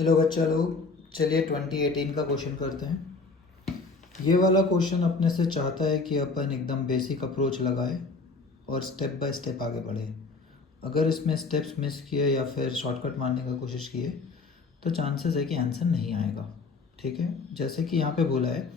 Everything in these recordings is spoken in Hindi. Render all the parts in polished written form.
हेलो बच्चा लोग, चलिए 2018 का क्वेश्चन करते हैं। ये वाला क्वेश्चन अपने से चाहता है कि अपन एकदम बेसिक अप्रोच लगाए और स्टेप बाय स्टेप आगे बढ़े। अगर इसमें स्टेप्स मिस किए या फिर शॉर्टकट मारने का कोशिश किए तो चांसेस है कि आंसर नहीं आएगा। ठीक है, जैसे कि यहाँ पे बोला है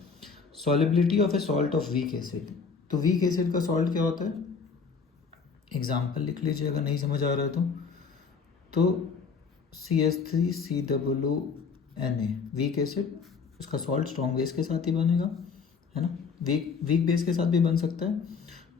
solubility of A salt of weak acid. तो वीक एसिड का सॉल्ट क्या होता है, एग्जाम्पल लिख लीजिए अगर नहीं समझ आ रहा है तो CH3COO वीक एसिड, उसका सॉल्ट स्ट्रॉन्ग बेस के साथ ही बनेगा, है ना। वीक वीक बेस के साथ भी बन सकता है,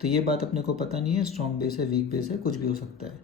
तो ये बात अपने को पता नहीं है स्ट्रॉन्ग बेस है वीक बेस है कुछ भी हो सकता है।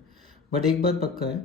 बट एक बात पक्का है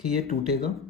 कि ये टूटेगा,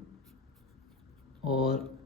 और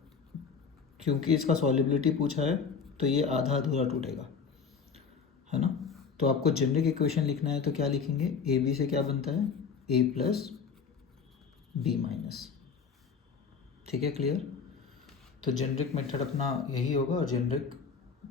क्योंकि इसका सॉलिबिलिटी पूछा है तो ये आधा अधूरा टूटेगा, है ना। तो आपको जेनरिक इक्वेशन लिखना है तो क्या लिखेंगे, ए बी से क्या बनता है A+B-। ठीक है, क्लियर। तो जेनरिक मेथड अपना यही होगा और जेनरिक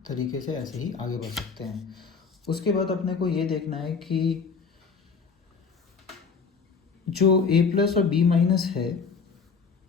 तरीके से ऐसे ही आगे बढ़ सकते हैं। उसके बाद अपने को ये देखना है कि जो A+ और B- है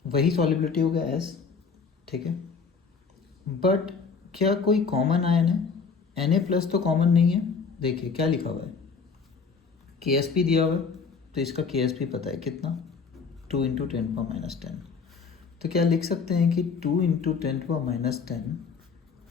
वही सॉलिबिलिटी हो गया S। ठीक है, बट क्या कोई कॉमन आयन है, Na+ तो कॉमन नहीं है। देखिए क्या लिखा हुआ है, KsP दिया हुआ है, तो इसका KsP पता है कितना, 2 × 10⁻⁻10। तो क्या लिख सकते हैं कि 2 × 10⁻⁻10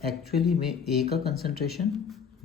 एक्चुअली में A का कंसंट्रेशन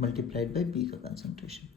मल्टीप्लाइड बाय B का कंसंट्रेशन।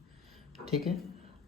ठीक है,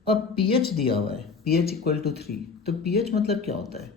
अब pH दिया हुआ है, pH = 3। तो pH मतलब क्या होता है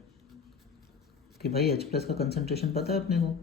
कि भाई H+ का कंसंट्रेशन पता है अपने को,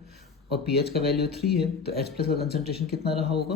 और pH का वैल्यू 3 है, तो H+ का कंसंट्रेशन कितना रहा होगा,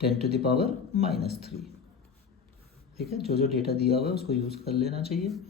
10⁻⁻3। ठीक है, जो जो डेटा दिया हुआ है उसको यूज़ कर लेना चाहिए।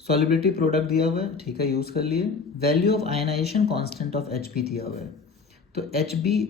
सॉलिबिलिटी प्रोडक्ट दिया हुआ है, ठीक है, यूज़ कर लिए। Value of ionization constant of Hb दिया हुआ है, तो Hb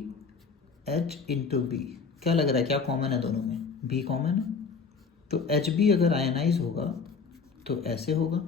H/B, क्या लग रहा है क्या कॉमन है दोनों में, B कॉमन है। तो Hb अगर आयनाइज होगा तो ऐसे होगा।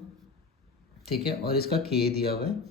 ठीक है, और इसका K दिया हुआ है,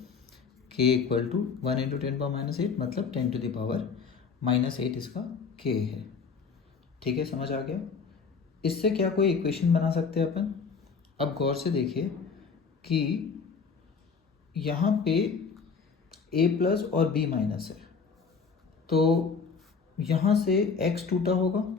K = 1 × 10⁻8 मतलब 10⁻⁻8 इसका K है। ठीक है, समझ आ गया। इससे क्या कोई इक्वेशन बना सकते हैं अपन। अब गौर से देखिए कि यहाँ पे A+ और B- है, तो यहाँ से X टूटा होगा,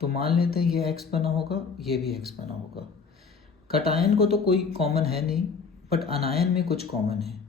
तो मान लेते हैं ये X बना होगा, ये भी X बना होगा। कटायन को तो कोई कॉमन है नहीं, बट अनायन में कुछ कॉमन है,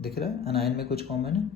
दिख रहा है, अनायन में कुछ कॉमन है।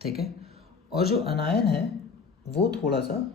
ठीक है, और जो अनायन है वो थोड़ा सा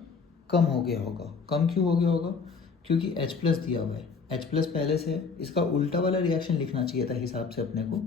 कम हो गया होगा। कम क्यों हो गया होगा, क्योंकि H+ दिया हुआ है, H+ पहले से है। इसका उल्टा वाला रिएक्शन लिखना चाहिए था हिसाब से अपने को,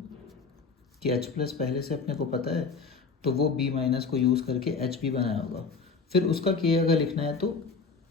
कि H+ पहले से अपने को पता है, तो वो B- को यूज़ करके Hb बनाया होगा। फिर उसका K अगर लिखना है तो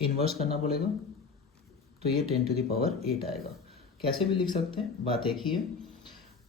इन्वर्स करना पड़ेगा, तो ये 10⁸ आएगा। कैसे भी लिख सकते हैं, बात एक ही है।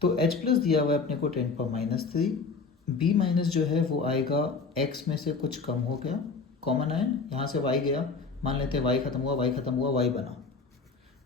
तो H+ दिया हुआ है अपने को 10⁻3। B- जो है वो आएगा X में से कुछ कम हो गया, कॉमन आयन, यहाँ से Y गया, मान लेते हैं Y खत्म हुआ, Y खत्म हुआ, Y बना।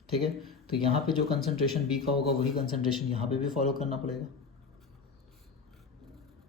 ठीक है, तो यहाँ पे जो कंसंट्रेशन B का होगा वही कंसंट्रेशन यहाँ पे भी फॉलो करना पड़ेगा।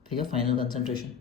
ठीक है, फाइनल कंसंट्रेशन।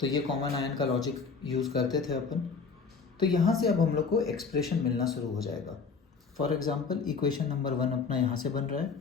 तो ये कॉमन आयन का लॉजिक यूज़ करते थे अपन। तो यहाँ से अब हम लोग को एक्सप्रेशन मिलना शुरू हो जाएगा। फॉर एग्जांपल इक्वेशन नंबर 1 अपना यहाँ से बन रहा है,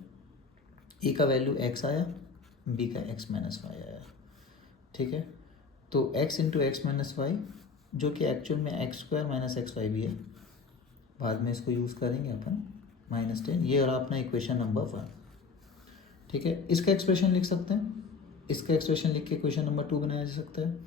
A का वैल्यू X आया, B का X-Y आया। ठीक है, तो X × X-Y जो कि एक्चुअल में X² - XY भी है, बाद में इसको यूज़ करेंगे अपन, -10। ये रहा अपना इक्वेशन नंबर 1। ठीक है, इसका एक्सप्रेशन लिख सकते हैं, इसका एक्सप्रेशन लिख के क्वेश्चन नंबर 2 बनाया जा सकता है।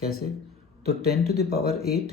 कैसे, तो 10⁸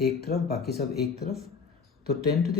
एक तरफ, बाकी सब एक तरफ, तो 10⁸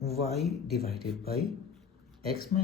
= y divided by X - Y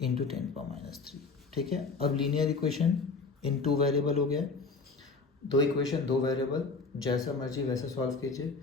× 10⁻3। ठीक है, अब लीनियर इक्वेशन इन 2 वेरिएबल हो गया, 2 इक्वेशन 2 वेरिएबल, जैसा मर्जी वैसे सॉल्व कीजिए।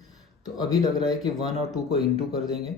तो अभी लग रहा है कि 1 और 2 को इंटू कर देंगे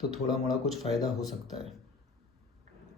तो थोड़ा मोड़ा कुछ फ़ायदा हो सकता है।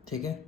ठीक है,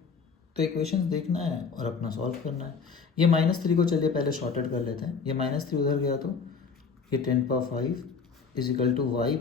तो इक्वेशंस देखना है और अपना सॉल्व करना है। ये -3 को चलिए पहले शॉर्टेड कर लेते हैं, ये -3 उधर गया तो ये 10⁵ =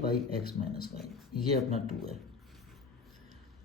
y/x-y, ये अपना 2 है।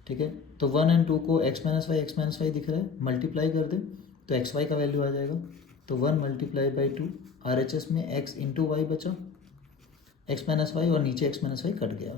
ठीक है, तो 1 और 2 को x-y दिख रहा है, मल्टीप्लाई कर दे तो xy का वैल्यू आ जाएगा। तो 1 × 2 RHS में x × y बचा, x - y और नीचे x - y कट गया।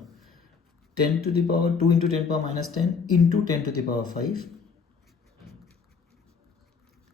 10 to the power 2 into 10 power minus 10 into 10 to the power 5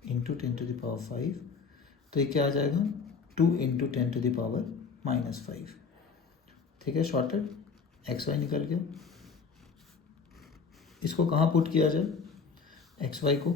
into 10 to the power 5, तो ये क्या आ जाएगा 2 into 10 to the power minus 5. ठीक है, शॉर्टेड एक्स वाई निकल गया. इसको कहाँ पुट किया जाए एक्स वाई को,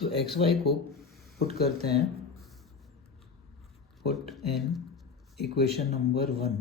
तो एक्स वाई को पुट करते हैं, पुट इन इक्वेशन नंबर 1.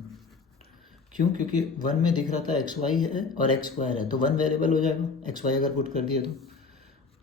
क्यों? क्योंकि 1 में दिख रहा था एक्स वाई है और एक्स स्क्वायर है, तो 1 वेरिएबल हो जाएगा एक्स वाई अगर पुट कर दिए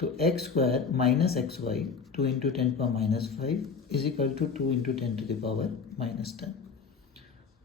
तो x square minus x y 2 into 10 power minus 5 is equal to 2 into 10 to the power minus 10.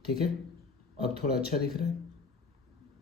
ठीक है, अब थोड़ा अच्छा दिख रहा है,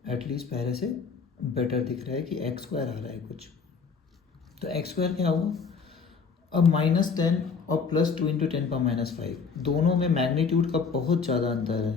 एटलीस्ट पहले से बेटर दिख रहा है कि एक्स स्क्वायर आ रहा है कुछ. तो एक्स स्क्वायर क्या हुआ, अब माइनस 10 और प्लस 2 इंटू 10 पावर माइनस 5, दोनों में मैग्नीट्यूड का बहुत ज़्यादा अंतर है.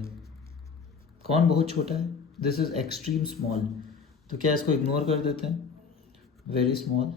कौन बहुत छोटा है, दिस इज़ एक्सट्रीम स्मॉल, तो क्या इसको इग्नोर कर देते हैं, वेरी स्मॉल.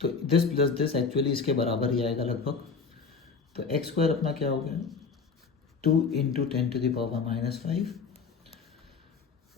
तो दिस प्लस दिस एक्चुअली इसके बराबर ही आएगा लगभग. तो एक्स स्क्वायर अपना क्या हो गया 2 into 10 to the power minus 5,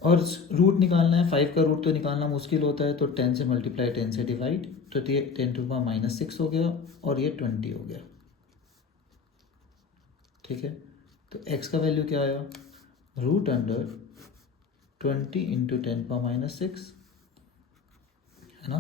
और रूट निकालना है. 5 का रूट तो निकालना मुश्किल होता है, तो 10 से मल्टीप्लाई 10 से डिवाइड, तो ये 10 टू पावर माइनस 6 हो गया और ये 20 हो गया. ठीक है, तो x का वैल्यू क्या आया root under 20 into 10 power minus 6 है ना.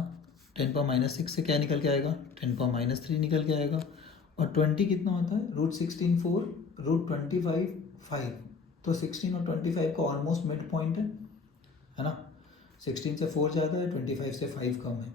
10 पावर माइनस 6 से क्या निकल के आएगा 10 पावर माइनस 3 निकल के आएगा. और 20 कितना होता है रूट 16 4 रूट 25 5, तो 16 और 25 का ऑलमोस्ट मिड पॉइंट है ना. 16 से 4 ज़्यादा है, 25 से 5 कम है,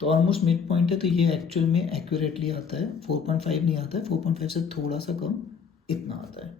तो ऑलमोस्ट मिड पॉइंट है. तो ये एक्चुअल में एक्यूरेटली आता है 4.5 नहीं आता है, 4.5 से थोड़ा सा कम इतना आता है.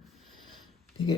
ठीक है,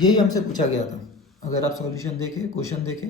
यही हमसे पूछा गया था. अगर आप सॉल्यूशन देखें, क्वेश्चन देखें,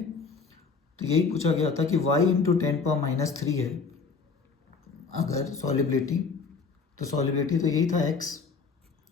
तो यही पूछा गया था कि y इंटू 10 पावर माइनस 3 है अगर सॉलिबिलिटी, तो सॉलिबिलिटी तो यही था x,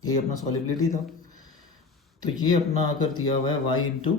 यही अपना सॉलिबिलिटी था. तो ये अपना अगर दिया हुआ है y into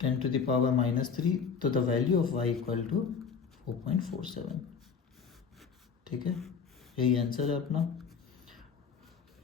10 to the power minus 3, तो the value of y equal to 4.47. ठीक है, यही आंसर है अपना.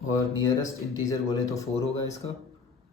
और नियरेस्ट इंटीजर बोले तो 4 होगा इसका,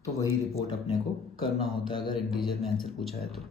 तो वही रिपोर्ट अपने को करना होता है अगर इंटीजर में आंसर पूछा है तो.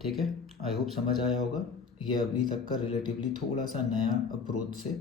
ठीक है, आई होप समझ आया होगा. ये अभी तक का रिलेटिवली थोड़ा सा नया अप्रोच से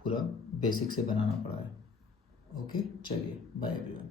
पूरा बेसिक से बनाना पड़ा है. ओके, चलिए बाय एवरीवन.